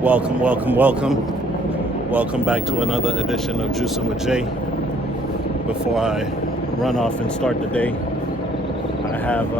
Welcome, welcome, welcome. Welcome back to another edition of Juicing with Jay. Before I run off and start the day, I have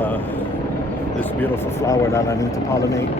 this beautiful flower that I need to pollinate.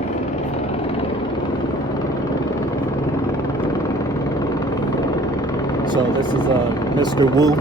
So this is Mr. Wu.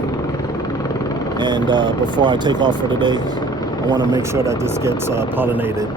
And before I take off for the day, I want to make sure that this gets pollinated.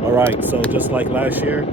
Alright, so just like last year,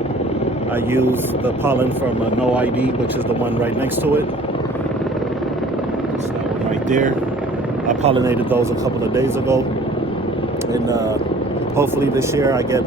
I used the pollen from a No ID, which is the one right next to it. It's that one right there. I pollinated those a couple of days ago. And hopefully this year I get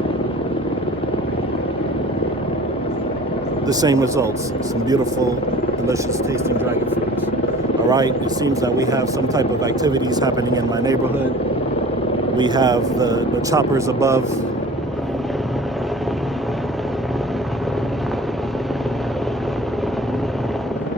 the same results. Some beautiful, delicious tasting dragon fruits. Alright, it seems that we have some type of activities happening in my neighborhood. We have the choppers above.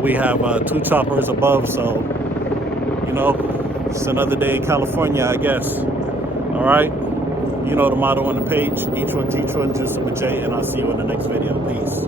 We have 2 choppers above, so, you know, it's another day in California, I guess. All right? You know the motto on the page, each one teach one, Juicing with Jay, and I'll see you in the next video. Peace.